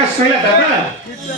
କହିଲା ଦାଦା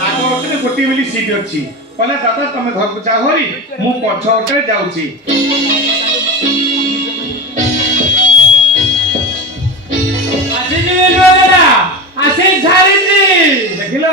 ଆଗ ଅଟରେ ଗୋଟିଏ ବୋଲି ସିଟ୍ ଅଛି କହିଲା ଦାଦା ତମେ ଘରକୁ ଯାଅ ହରି ମୁଁ ପଛ ଅଟରେ ଯାଉଛି। ଦେଖିଲ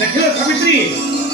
ଦେଖିଲ ସାବିତ୍ରୀ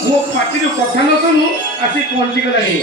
ମୋ ପାଟିରୁ କଥା ନ ଶୁଣୁ ଆସି ପହଞ୍ଚି ଗଲାଣି।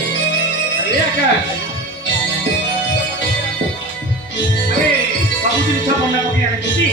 ସବୁ ଜିନିଷ ମନେ ପକେଇ ଆଣିଛନ୍ତି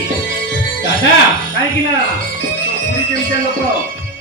ଦାଦା କାହିଁକି ନା ପୁରୀ ଯେମିତିଆ ଲୋକ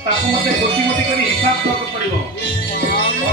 ତାକୁ ମତେ ଗୋଟି ଗୋଟି କରି ହିସାବ ଦବାକୁ ପଡିବ।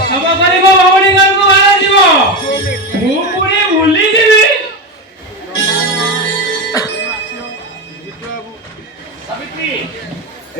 ସବୁ କରିବ ଭଉଣୀ ଘରକୁ ବାହାର ଯିବ ମୁଁ ପୁଣି ଭୁଲିଯିବି। ସାବିତ୍ରୀ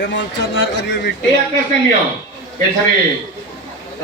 ଏ ମଞ୍ଚ ବାହାର କରିବେ ମିଟି ଏ ଆକାଶ ନିଅ ଏଠାରେ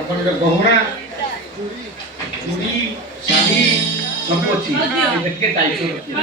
ଆପଣଙ୍କ ଗହଣା ଚୁଡ଼ି ଶାଢ଼ୀ ସବୁ ଅଛି ଟିକେ ଦାୟିତ୍ୱ ରଖିବେ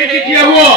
ଏଇଠି ଠିଆ ହୁଅ।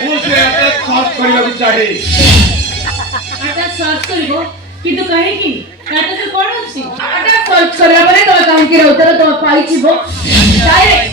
ମୁଁ ସେ ଆକାଶ ସର୍ଚ୍ଚ କରିବାକୁ ଚାହେଁ। आटा सर्च करिवो किंतु कहे कि काटा तो कोन अछि आटा सर्च करला परे तो काम के उत्तर तो पाई छिबो डायरेक्ट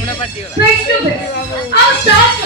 फेस टू फेस आ स्टार्ट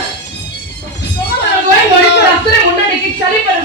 तोमर गोई बड़ी तो रास्ते मुंडा टेके चली पर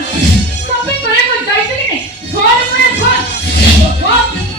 शॉपिंग करे को जाइते कि नहीं घर में घर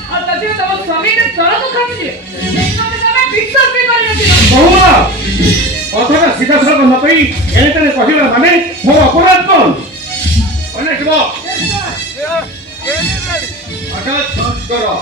और तभी तब स्वामी के चलो तो खाती जे देखो में तमे विश्वास भी कर लेती बहुमा कथाटा सीधा सड़क न कही एने कहला माने मोर अपराध कोन अने जीव आकाश सर्च करो।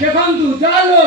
ଦେଖନ୍ତୁ ଚାଲୁ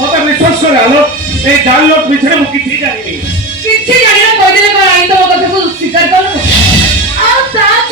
मत विश्वास कर आलो ए डाउनलोड पिछरे मु किछि जानिनी किछि जानिना कोइ दिने को आई तो कथा को स्वीकार करो आ साथ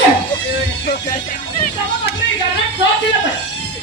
तम मते गाना सर्च होला पर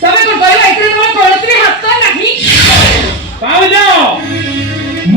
तमे को कहला इतरे तम कोळती हाथ नाही पाउ जाओ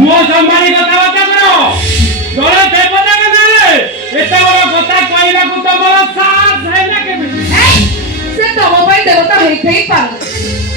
मो संभाली कथा बात करो दोले देवता के नाले एता बड़ कथा कहला को तमर साथ है ना के से तम पई देवता हेई पार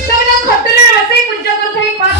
तमे न खतले बसे पूजा कर थई पार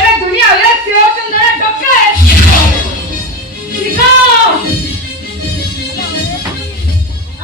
एरे दुनिया वाला सेव सुंदर डक्का है सिखा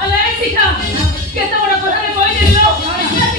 अरे सिखा केते बड़ कथा रे कहि देलो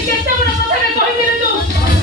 केते बड़ कथा रे कहि देलो तू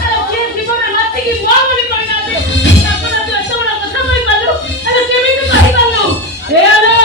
अरे के जीवन नाती की मां बोली कहि ना दे तापना तू एते बड़ कथा कहि पालु अरे केमी तू कहि पालु ए हेलो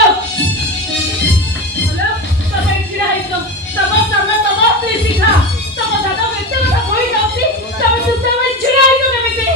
तमे किरा आइतो तम सामने तम स्त्री सिखा तम दादा एते बड़ कहि जाउती तमे सुते में छिरा आइतो केमिते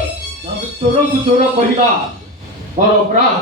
तोरं को तोर कहला और अपराध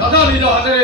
दादा निज हाथ रे